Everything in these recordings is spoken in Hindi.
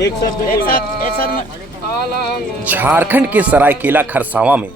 एक साथ झारखंड के सरायकेला खरसावां में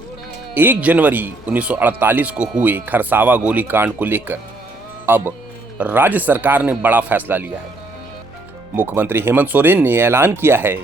1 जनवरी 1948 को हुए खरसावां गोलीकांड को लेकर अब राज्य सरकार ने बड़ा फैसला लिया है। मुख्यमंत्री हेमंत सोरेन ने ऐलान किया है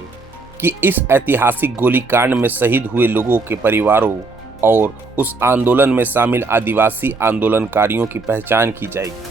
कि इस ऐतिहासिक गोलीकांड में शहीद हुए लोगों के परिवारों और उस आंदोलन में शामिल आदिवासी आंदोलनकारियों की पहचान की जाएगी।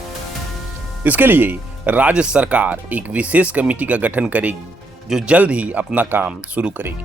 इसके लिए राज्य सरकार एक विशेष कमेटी का गठन करेगी जो जल्द ही अपना काम शुरू करेगी।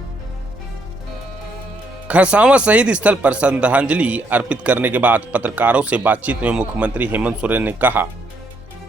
खरसावां शहीद स्थल पर श्रद्धांजलि अर्पित करने के बाद पत्रकारों से बातचीत में मुख्यमंत्री हेमंत सोरेन ने कहा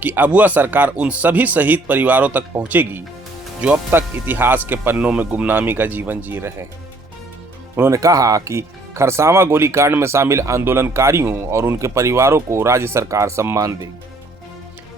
कि अबुआ सरकार उन सभी शहीद परिवारों तक पहुंचेगी जो अब तक इतिहास के पन्नों में गुमनामी का जीवन जी रहे हैं। उन्होंने कहा कि खरसावां गोलीकांड में शामिल आंदोलनकारियों और उनके परिवारों को राज्य सरकार सम्मान देगी।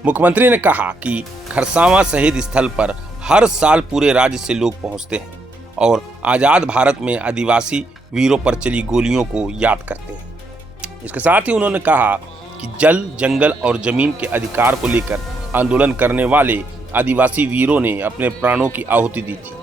मुख्यमंत्री ने कहा कि खरसावां शहीद स्थल पर हर साल पूरे राज्य से लोग पहुंचते हैं और आजाद भारत में आदिवासी वीरों पर चली गोलियों को याद करते हैं। इसके साथ ही उन्होंने कहा कि जल, जंगल और जमीन के अधिकार को लेकर आंदोलन करने वाले आदिवासी वीरों ने अपने प्राणों की आहुति दी थी।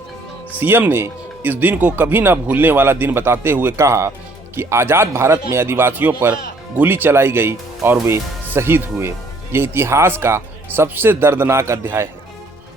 सीएम ने इस दिन को कभी ना भूलने वाला दिन बताते हुए कहा कि आजाद भारत में आदिवासियों पर गोली चलाई गई और वे शहीद हुए। ये इतिहास का सबसे दर्दनाक अध्याय है।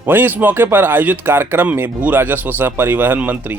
वहीं इस मौके पर आयोजित कार्यक्रम में भू राजस्व सह परिवहन मंत्री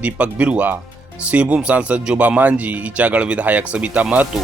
दीपक बिरुआ, सेबुम सांसद जोबा मांझी, ईचागढ़ विधायक सविता महतो,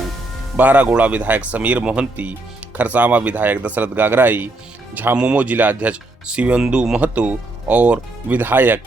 बहरागोड़ा विधायक समीर मोहंती, खरसावां विधायक दशरथ गागराई, झामुमो जिला अध्यक्ष शिवेंदु महतो और विधायक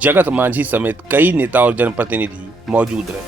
जगत मांझी समेत कई नेता और जनप्रतिनिधि मौजूद रहे।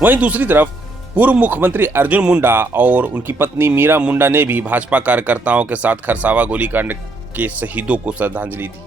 वहीं दूसरी तरफ पूर्व मुख्यमंत्री अर्जुन मुंडा और उनकी पत्नी मीरा मुंडा ने भी भाजपा कार्यकर्ताओं के साथ खरसावां गोलीकांड के शहीदों को श्रद्धांजलि दी।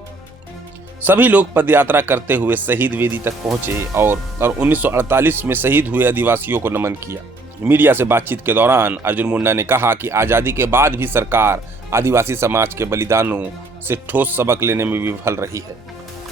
सभी लोग पदयात्रा करते हुए शहीद वेदी तक पहुंचे और 1948 में शहीद हुए आदिवासियों को नमन किया। मीडिया से बातचीत के दौरान अर्जुन मुंडा ने कहा कि आजादी के बाद भी सरकार आदिवासी समाज के बलिदानों से ठोस सबक लेने में विफल रही है।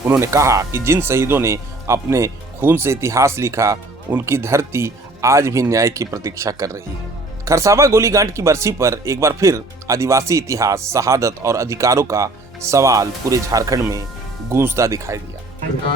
उन्होंने कहा कि जिन शहीदों ने अपने खून से इतिहास लिखा, उनकी धरती आज भी न्याय की प्रतीक्षा कर रही है। खरसावां गोलीकांड की बरसी पर एक बार फिर आदिवासी इतिहास, शहादत और अधिकारों का सवाल पूरे झारखंड में गूंजता दिखाई दिया।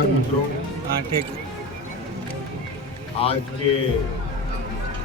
मित्रों, आज के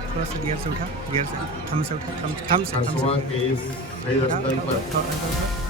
थोड़ा सा गियर से उठा, गियर से थम से उठा, थम से खरसावां के इस शहीद स्थल पर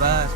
बस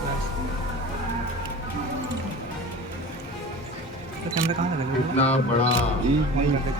तो कैमरा कहाँ लगा? इतना बड़ा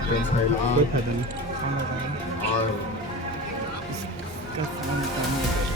जनसैलाब और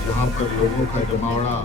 यहाँ पर लोगों का जमावड़ा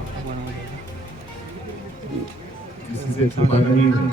किसी से छुपा नहीं है।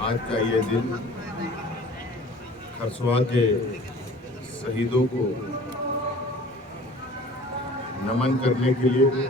आज का ये दिन खरसावां के शहीदों को नमन करने के लिए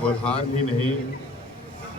कोल्हार ही नहीं,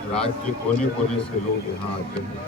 राज्य के कोने कोने से लोग यहाँ आते हैं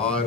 और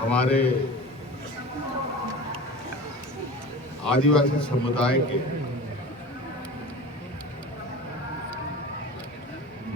हमारे आदिवासी समुदाय के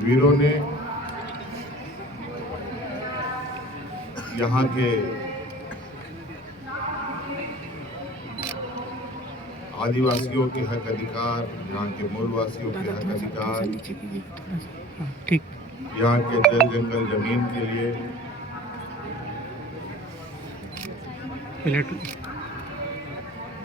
वीरों ने यहाँ के आदिवासियों के हक अधिकार, यहाँ के मूलवासियों के हक अधिकार, यहाँ के जल, जंगल, जमीन के लिए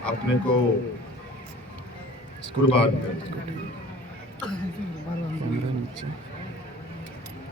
अपने को कुर्बान कर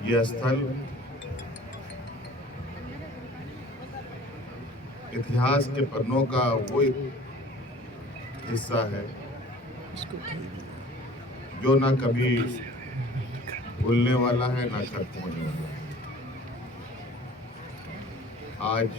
यह स्थल इतिहास के पन्नों का वो हिस्सा है जो ना कभी भूलने वाला है, ना खत्म होने वाला है। आज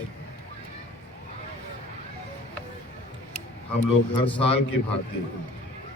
हम लोग हर साल की भांति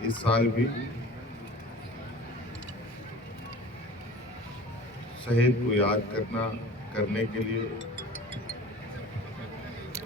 इस साल भी शहीद को याद करने के लिए,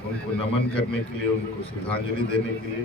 उनको नमन करने के लिए, उनको श्रद्धांजलि देने के लिए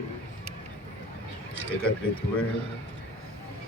एकत्रित हुए हैं।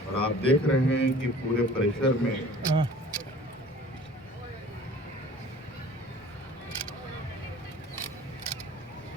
और आप देख रहे हैं कि पूरे परिसर में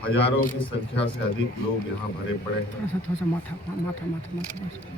हजारों की संख्या से अधिक लोग यहाँ भरे पड़े हैं, थोड़ा सा माथा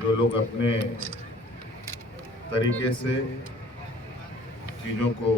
जो लोग अपने तरीके से चीज़ों को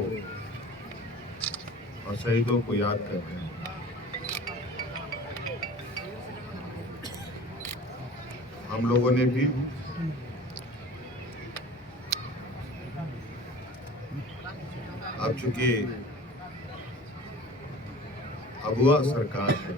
और शहीदों को याद कर रहे हैं। हम लोगों ने भी अब चूंकि अबुआ सरकार है,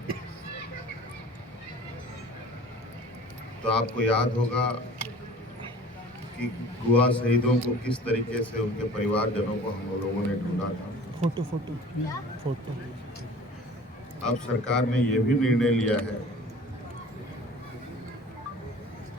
तो आपको याद होगा कि गोवा शहीदों को किस तरीके से उनके परिवारजनों को हम लोगों ने ढूंढा था। फोटो अब सरकार ने यह भी निर्णय लिया है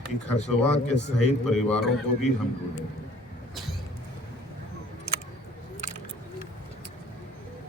कि खरसवा के शहीद परिवारों को भी हम ढूंढेंगे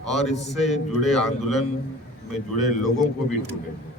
और इससे जुड़े आंदोलन में जुड़े लोगों को भी ढूंढेंगे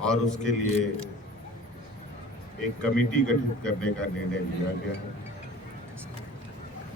और उसके लिए एक कमेटी गठित करने का निर्णय लिया गया है,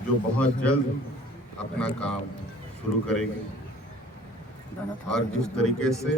जो बहुत जल्द अपना काम शुरू करेगी। और जिस तरीके से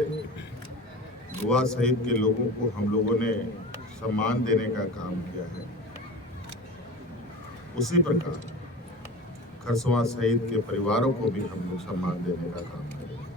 गोवा शहीद के लोगों को हम लोगों ने सम्मान देने का काम किया है, उसी प्रकार खरसवा शहीद के परिवारों को भी हम लोग सम्मान देने का काम करेंगे।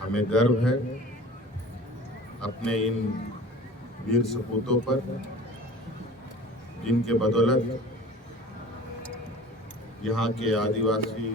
हमें गर्व है अपने इन वीर सपूतों पर, जिनके बदौलत यहाँ के आदिवासी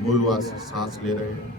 मूलवासी सांस ले रहे हैं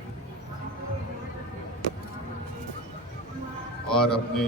और अपनी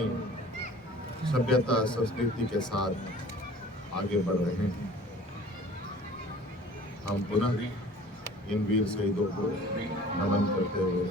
सभ्यता संस्कृति के साथ आगे बढ़ रहे हैं। हम पुनः इन वीर शहीदों को नमन करते हुए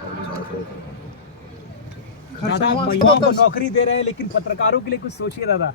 अपनी बातों को महिलाओं को नौकरी दे रहे हैं, लेकिन पत्रकारों के लिए कुछ सोचिए दादा।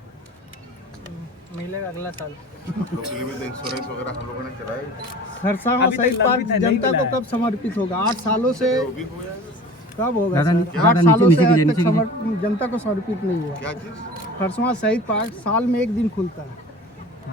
मिलेगा अगला साल। लिमिट इंश्योरेंस वगैरह हम लोगों ने कराई। खरसावां अभी तक शहीद पार्क लंबित है, जनता नहीं को मिला कब समर्पित होगा? 8 सालों से वो भी हो जाएगा। कब होगा सर? 8 सालों से आज तक जनता को समर्पित नहीं हुआ। क्या चीज? खरसावां शहीद पार्क साल में 1 दिन खुलता है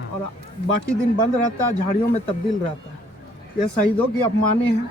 और बाकी दिन बंद रहता है, झाड़ियों में तब्दील रहता है। यह शहीदों की अपमाने हैं।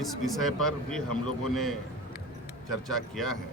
इस विषय पर भी हम लोगों ने चर्चा किया है।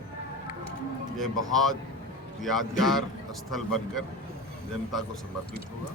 ये बहुत यादगार स्थल बनकर जनता को समर्पित होगा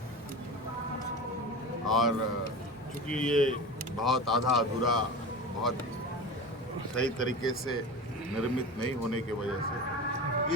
और चूँकि ये बहुत आधा अधूरा, बहुत सही तरीके से निर्मित नहीं होने की वजह से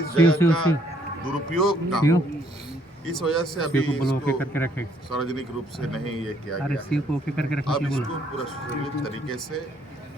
इस जगह का दुरुपयोग ना हो, इस वजह से अभी इसको सार्वजनिक रूप से नहीं ये किया गया है। अब इसको पूरा सुसज्जित तरीके से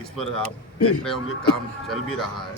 इस पर आप देख रहे होंगे, काम चल भी रहा है।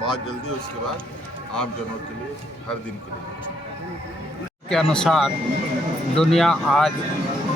बहुत जल्दी उसके बाद आम जनों के लिए हर दिन के लिए के अनुसार दुनिया आज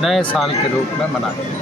नए साल के रूप में मनाती है,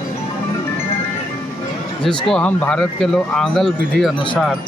जिसको हम भारत के लोग आंगल विधि अनुसार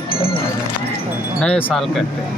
नए साल कहते हैं।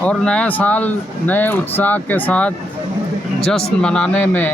और नया साल नए उत्साह के साथ जश्न मनाने में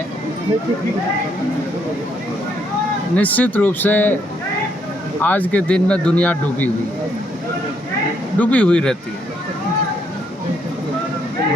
निश्चित रूप से आज के दिन में दुनिया डूबी हुई रहती है।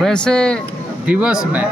वैसे दिवस में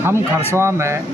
हम खरसवा में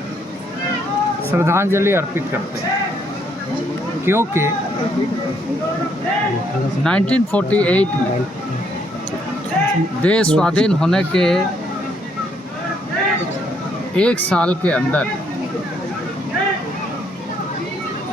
श्रद्धांजलि अर्पित करते हैं, क्योंकि 1948 में देश स्वाधीन होने के 1 साल के अंदर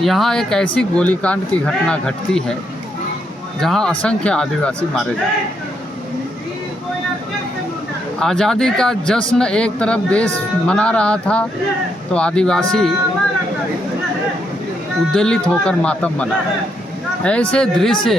यहाँ एक ऐसी गोलीकांड की घटना घटती है जहाँ असंख्य आदिवासी मारे जाते हैं। आज़ादी का जश्न एक तरफ देश मना रहा था तो आदिवासी उद्वेलित होकर मातम मना रहे। ऐसे दृश्य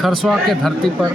खरसवा के धरती पर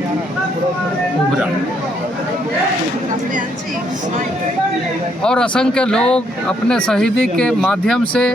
उभरा और असंख्य लोग अपने शहीदी के माध्यम से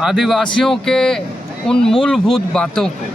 आदिवासियों के उन मूलभूत बातों को,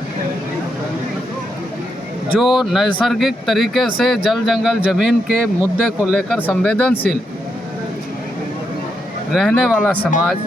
जो नैसर्गिक तरीके से जल जंगल ज़मीन के मुद्दे को लेकर संवेदनशील रहने वाला समाज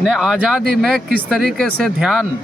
ने आज़ादी में किस तरीके से ध्यान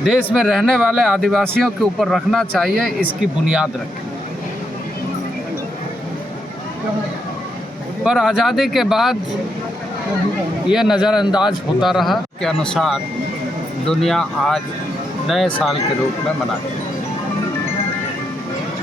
देश में रहने वाले आदिवासियों के ऊपर रखना चाहिए, इसकी बुनियाद रखें। पर आज़ादी के बाद ये नज़रअंदाज होता रहा के अनुसार दुनिया आज नए साल के रूप में मनाती है,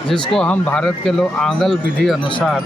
जिसको हम भारत के लोग आंगल विधि अनुसार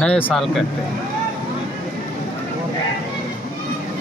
नए साल कहते हैं।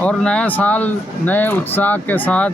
और नया साल नए उत्साह के साथ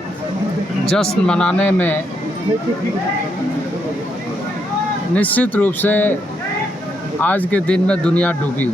जश्न मनाने में निश्चित रूप से आज के दिन में दुनिया डूबी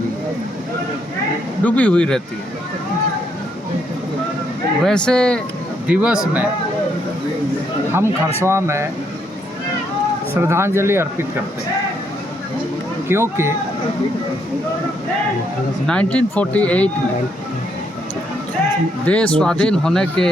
हुई रहती है। वैसे दिवस में हम खरसवा में श्रद्धांजलि अर्पित करते हैं, क्योंकि 1948 में देश स्वाधीन होने के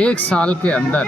एक साल के अंदर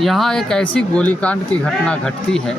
यहाँ एक ऐसी गोलीकांड की घटना घटती है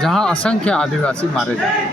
जहाँ असंख्य आदिवासी मारे जाते हैं।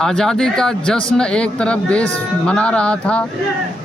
आज़ादी का जश्न एक तरफ देश मना रहा था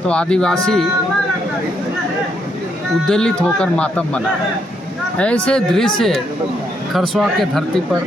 तो आदिवासी उद्वेलित होकर मातम मना रहे। ऐसे दृश्य खरसवा के धरती पर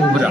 उभरा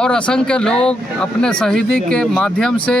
और असंख्य लोग अपने शहीदी के माध्यम से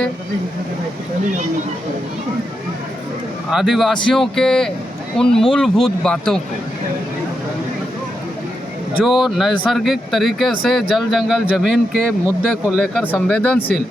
आदिवासियों के उन मूलभूत बातों को, जो नैसर्गिक तरीके से जल जंगल जमीन के मुद्दे को लेकर संवेदनशील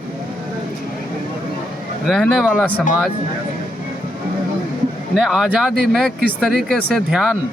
रहने वाला समाज ने आज़ादी में किस तरीके से ध्यान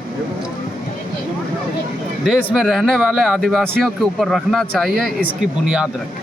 देश में रहने वाले आदिवासियों के ऊपर रखना चाहिए, इसकी बुनियाद रखी।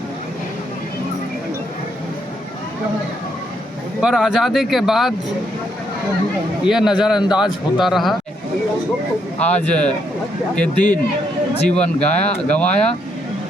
पर आज़ादी के बाद ये नज़रअंदाज होता रहा। आज के दिन जीवन गंवाया,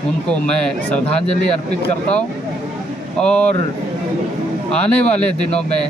उनको मैं श्रद्धांजलि अर्पित करता हूँ और आने वाले दिनों में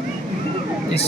इस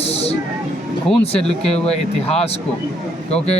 खून से लिखे हुए इतिहास को, क्योंकि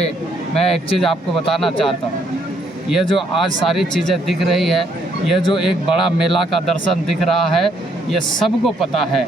मैं एक चीज़ आपको बताना चाहता हूँ, ये जो आज सारी चीज़ें दिख रही है, ये जो एक बड़ा मेला का दर्शन दिख रहा है, ये सबको पता है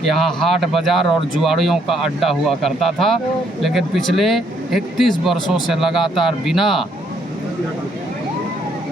कि यहाँ हाट बाज़ार और जुआड़ियों का अड्डा हुआ करता था, लेकिन पिछले 31 वर्षों से लगातार बिना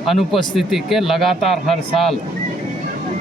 अनुपस्थिति के लगातार हर साल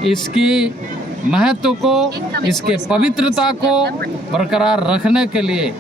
इसकी महत्व को, इसके पवित्रता को बरकरार रखने के लिए,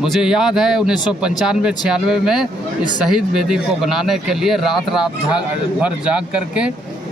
मुझे याद है 1995-96 में इस शहीद वेदी को बनाने के लिए रात भर जाग करके,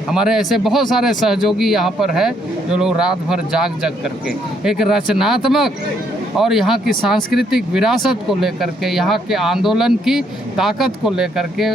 हमारे ऐसे बहुत सारे सहयोगी यहाँ पर है जो लोग रात भर जाग करके एक रचनात्मक और यहाँ की सांस्कृतिक विरासत को लेकर के, यहाँ के आंदोलन की ताकत को लेकर के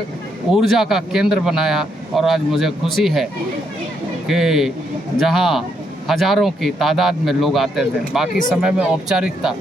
ऊर्जा का केंद्र बनाया। और आज मुझे खुशी है कि जहाँ हजारों की तादाद में लोग आते थे, बाकी समय में औपचारिकता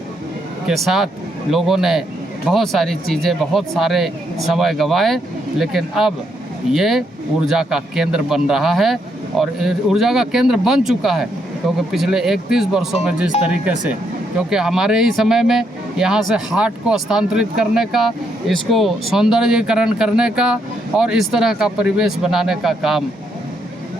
के साथ लोगों ने बहुत सारी चीज़ें, बहुत सारे समय गंवाए, लेकिन अब ये ऊर्जा का केंद्र बन रहा है और ऊर्जा का केंद्र बन चुका है, क्योंकि पिछले 31 वर्षों में जिस तरीके से, क्योंकि हमारे ही समय में यहाँ से हाट को स्थानांतरित करने का, इसको सौंदर्यीकरण करने का और इस तरह का परिवेश बनाने का काम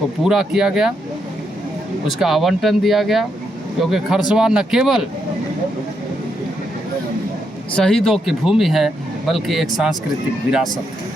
को पूरा किया गया, उसका आवंटन दिया गया, क्योंकि खरसवा न केवल शहीदों की भूमि है बल्कि एक सांस्कृतिक विरासत है।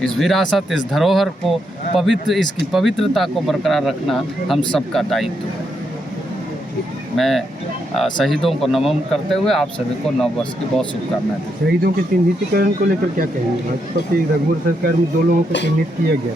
इस विरासत, इस धरोहर को पवित्र, इसकी पवित्रता को बरकरार रखना हम सबका दायित्व है। मैं शहीदों को नमन करते हुए आप सभी को नव वर्ष की बहुत शुभकामनाएं। शहीदों के चिन्हितीकरण को लेकर क्या कहेंगे? भाजपा की रघुवर सरकार में 2 लोगों को चिन्हित किया गया,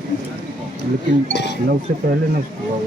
लेकिन न उससे पहले न उसके बाद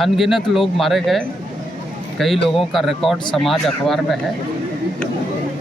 अनगिनत लोग मारे गए। कई लोगों का रिकॉर्ड समाज अखबार में है।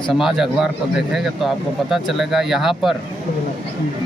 समाज अखबार को देखेंगे तो आपको पता चलेगा। यहाँ पर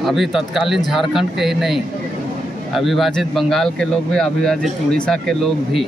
अभी तत्कालीन झारखंड के ही नहीं, अविभाजित बंगाल के लोग भी, अविभाजित उड़ीसा के लोग भी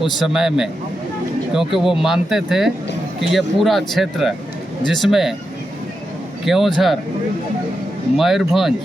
उस समय में, क्योंकि वो मानते थे कि ये पूरा क्षेत्र जिसमें केओंझर, मयूरभंज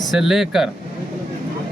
से लेकर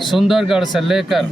सुंदरगढ़ से लेकर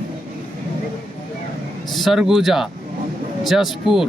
सरगुजा, जसपुर,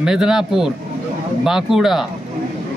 मिदनापुर, बांकुड़ा,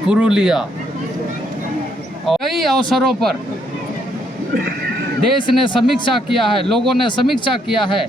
पुरुलिया और कई अवसरों पर देश ने समीक्षा किया है, लोगों ने समीक्षा किया है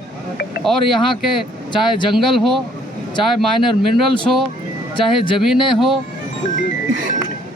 और यहाँ के चाहे जंगल हो, चाहे माइनर मिनरल्स हो, चाहे ज़मीनें हो,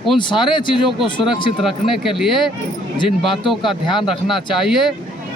उन सारे चीज़ों को सुरक्षित रखने के लिए जिन बातों का ध्यान रखना चाहिए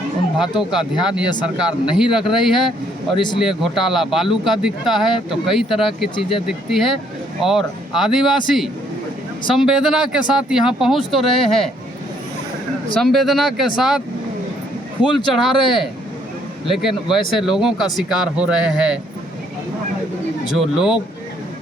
उन बातों का ध्यान ये सरकार नहीं रख रही है और इसलिए घोटाला बालू का दिखता है तो कई तरह की चीज़ें दिखती है। और आदिवासी संवेदना के साथ यहाँ पहुँच तो रहे हैं, संवेदना के साथ फूल चढ़ा रहे हैं, लेकिन वैसे लोगों का शिकार हो रहे हैं जो लोग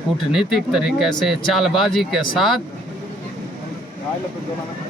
कूटनीतिक तरीके से चालबाजी के साथ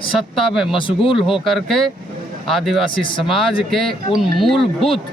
सत्ता में मशगूल होकर के आदिवासी समाज के उन मूलभूत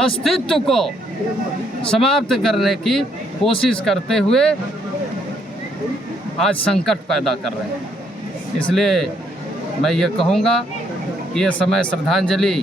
अस्तित्व को समाप्त करने की कोशिश करते हुए आज संकट पैदा कर रहे हैं। इसलिए मैं ये कहूँगा कि ये समय श्रद्धांजलि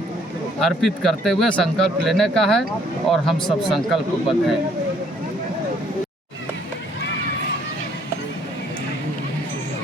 अर्पित करते हुए संकल्प लेने का है और हम सब संकल्पबद्ध हैं।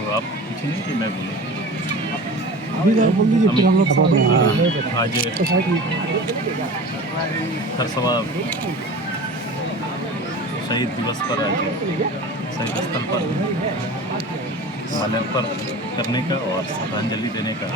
आप पूछेंगे कि मैं बोलूँ? आज खरसवा शहीद दिवस पर आज शहीद स्थल पर माल्यार्पण करने का और श्रद्धांजलि देने का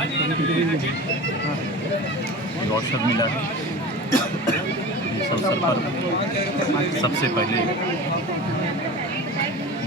अवसर मिला है। इस अवसर पर सबसे पहले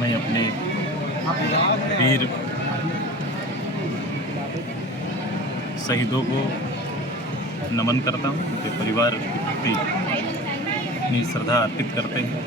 मैं अपने वीर शहीदों को नमन करता हूँ, उनके परिवार के प्रति अपनी श्रद्धा अर्पित करते हैं।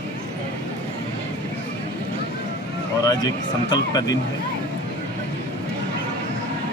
और आज एक संकल्प का दिन है।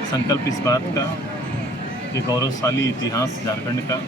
संकल्प इस बात का कि गौरवशाली इतिहास झारखंड का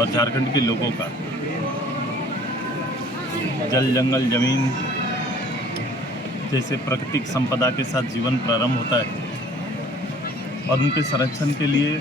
और झारखंड के लोगों का जल, जंगल, जमीन जैसे प्राकृतिक संपदा के साथ जीवन प्रारंभ होता है और उनके संरक्षण के लिए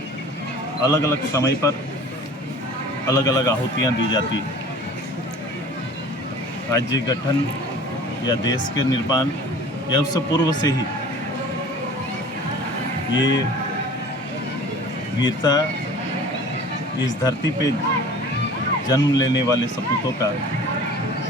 अलग अलग समय पर अलग अलग आहुतियाँ दी जाती हैं। राज्य गठन या देश के निर्माण या उससे पूर्व से ही ये वीरता इस धरती पे जन्म लेने वाले सपूतों का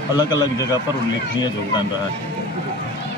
अलग अलग जगह पर उल्लेखनीय योगदान रहा है।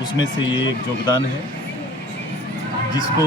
उसमें से ये एक योगदान है जिसको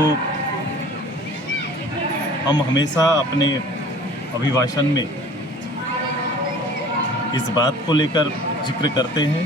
हम हमेशा अपने अभिभाषण में इस बात को लेकर जिक्र करते हैं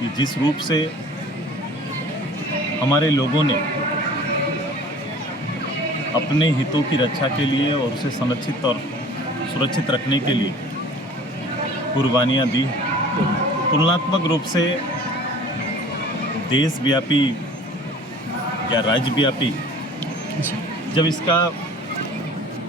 कि जिस रूप से हमारे लोगों ने अपने हितों की रक्षा के लिए और उसे संरक्षित और सुरक्षित रखने के लिए कुर्बानियाँ दी, तुलनात्मक रूप से देशव्यापी या राज्यव्यापी जब इसका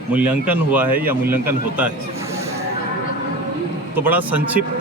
मूल्यांकन हुआ है या मूल्यांकन होता है तो बड़ा संक्षिप्त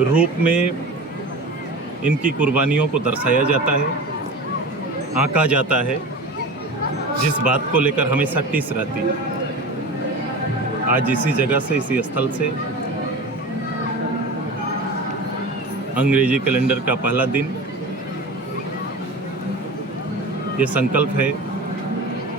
रूप में इनकी कुर्बानियों को दर्शाया जाता है, आंका जाता है, जिस बात को लेकर हमेशा टिस रहती है। आज इसी जगह से, इसी स्थल से अंग्रेजी कैलेंडर का पहला दिन ये संकल्प है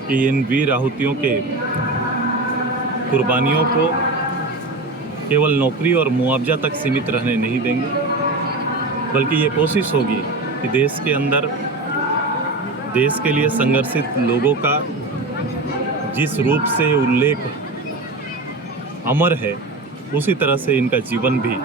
कि इन वीर आहुतियों के कुर्बानियों को केवल नौकरी और मुआवजा तक सीमित रहने नहीं देंगे, बल्कि ये कोशिश होगी कि देश के अंदर देश के लिए संघर्षित लोगों का जिस रूप से उल्लेख अमर है उसी तरह से इनका जीवन भी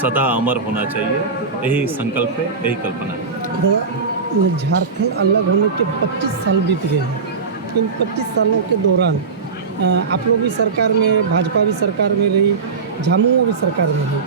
सदा अमर होना चाहिए। यही संकल्प है, यही कल्पना है। झारखंड अलग होने के 25 साल बीत गए हैं। इन 25 सालों के दौरान आप लोग भी सरकार में, भाजपा भी सरकार में रही, झामुमो भी सरकार में रही।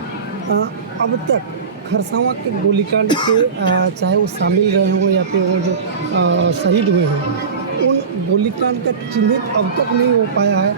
अब तक खरसावां के गोलीकांड के चाहे वो शामिल रहे हो या फिर वो जो शहीद हुए हैं, उन गोलीकांड का चिन्हित अब तक नहीं हो पाया है।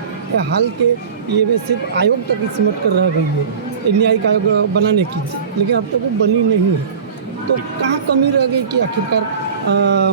हाल के ये में सिर्फ आयोग तक ही सिमट कर रह गई है, न्यायिक आयोग बनाने की, लेकिन अब तक वो बनी नहीं है। तो कहाँ कमी रह गई कि आखिरकार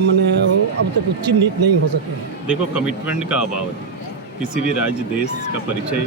मैंने अब तक चिन्हित नहीं हो सके? देखो, कमिटमेंट का अभाव है। किसी भी राज्य देश का परिचय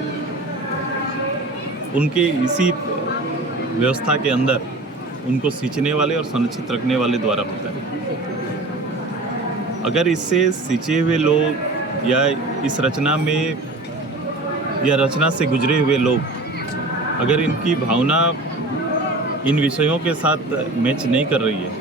उनके इसी व्यवस्था के अंदर उनको सींचने वाले और संरक्षित रखने वाले द्वारा होता है। अगर इससे सींचे हुए लोग या इस रचना में या रचना से गुजरे हुए लोग, अगर इनकी भावना इन विषयों के साथ मैच नहीं कर रही है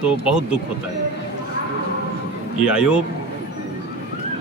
तो बहुत दुख होता है। ये आयोग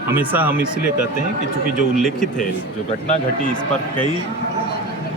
हमेशा हम इसलिए कहते हैं कि चूँकि जो उल्लेखित है, जो घटना घटी, इस पर कई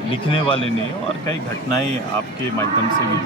लिखने वाले ने और कई घटनाएं आपके माध्यम से भी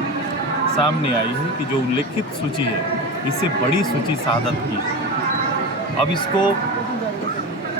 सामने आई है कि जो उल्लेखित सूची है इससे बड़ी सूची शहादत की है। अब इसको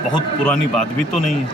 बहुत पुरानी बात भी तो नहीं है,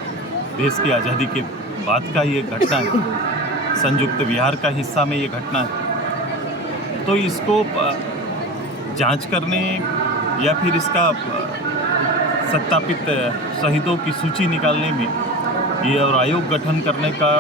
देश की आज़ादी के बाद का ये घटना है, संयुक्त बिहार का हिस्सा में ये घटना है। तो इसको जांच करने या फिर इसका सत्यापित शहीदों की सूची निकालने में ये और आयोग गठन करने का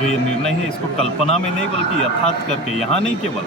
जो ये निर्णय है, इसको कल्पना में नहीं बल्कि यथार्थ करके, यहाँ नहीं केवल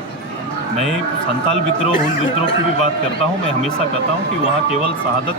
मैं संताल विद्रोह, हुल विद्रोह की भी बात करता हूँ, मैं हमेशा कहता हूँ कि वहाँ केवल शहादत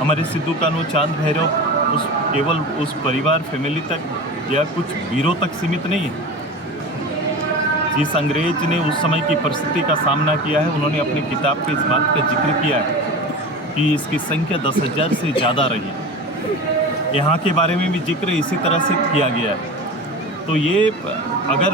हमारे सिद्धू कानू, चांद भैरव, केवल उस परिवार फैमिली तक या कुछ वीरों तक सीमित नहीं है। जिस अंग्रेज ने उस समय की परिस्थिति का सामना किया है, उन्होंने अपनी किताब में इस बात का जिक्र किया है कि इसकी संख्या 10,000 से ज़्यादा रही। यहाँ के बारे में भी जिक्र इसी तरह से किया गया है। तो ये अगर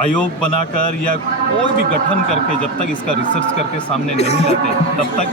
आयोग बनाकर या कोई भी गठन करके जब तक इसका रिसर्च करके सामने नहीं लाते, तब तक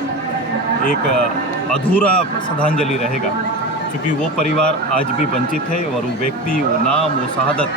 एक अधूरा श्रद्धांजलि रहेगा, क्योंकि वो परिवार आज भी वंचित है और वो व्यक्ति, वो नाम, वो शहादत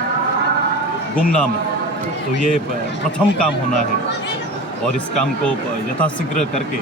गुमनाम है। तो ये प्रथम काम होना है और इस काम को यथाशीघ्र करके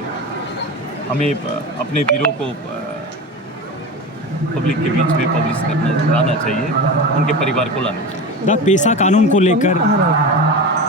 हमें अपने वीरों को पब्लिक के बीच में पब्लिश करना लाना चाहिए, उनके परिवार को लाना चाहिए। पेशा कानून को लेकर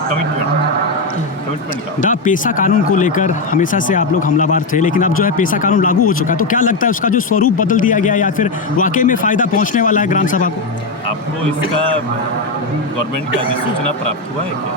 कमिटमेंट का दा पेशा कानून को लेकर हमेशा से आप लोग हमलावर थे, लेकिन अब जो है पेशा कानून लागू हो चुका है, तो क्या लगता है उसका जो स्वरूप बदल दिया गया या फिर वाकई में फ़ायदा पहुंचने वाला है ग्राम सभा को? आपको इसका गवर्नमेंट का अधिसूचना प्राप्त हुआ है क्या?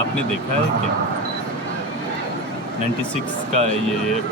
आपने देखा है क्या? 96 का ये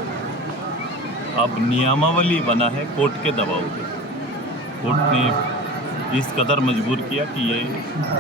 अब नियमावली बना है कोर्ट के दबाव पे। कोर्ट ने इस कदर मजबूर किया कि ये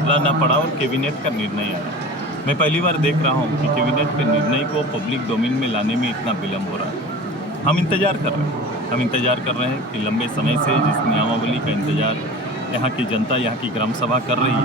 लाना पड़ा और कैबिनेट का निर्णय आया। मैं पहली बार देख रहा हूँ कि कैबिनेट के निर्णय को पब्लिक डोमेन में लाने में इतना विलम्ब हो रहा है। हम इंतज़ार कर रहे हैं कि लंबे समय से जिस नियमावली का इंतज़ार यहाँ की जनता, यहाँ की ग्राम सभा कर रही है,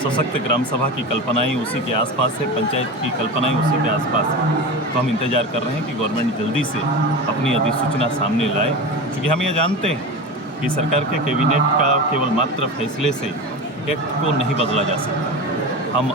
सशक्त ग्राम सभा की कल्पनाएं उसी के आसपास है, पंचायत की कल्पनाएं उसी के आसपास है। तो हम इंतज़ार कर रहे हैं कि गवर्नमेंट जल्दी से अपनी अधिसूचना सामने लाए, क्योंकि हम ये जानते हैं कि सरकार के कैबिनेट का केवल मात्र फैसले से एक्ट को नहीं बदला जा सकता। हम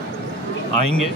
आएंगे,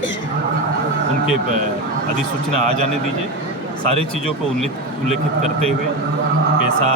उनके अधिसूचना आ जाने दीजिए, सारी चीज़ों को उल्लेखित करते हुए कैसा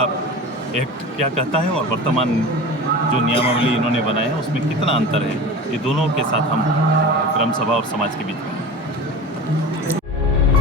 एक्ट क्या कहता है और वर्तमान जो नियमावली इन्होंने बनाया है उसमें कितना अंतर है, ये दोनों के साथ हम ग्राम सभा और समाज के बीच में।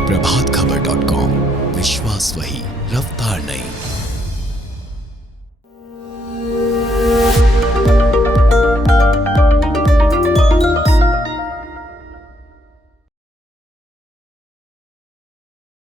प्रभातखबर.com, विश्वास वही, रफ्तार नहीं।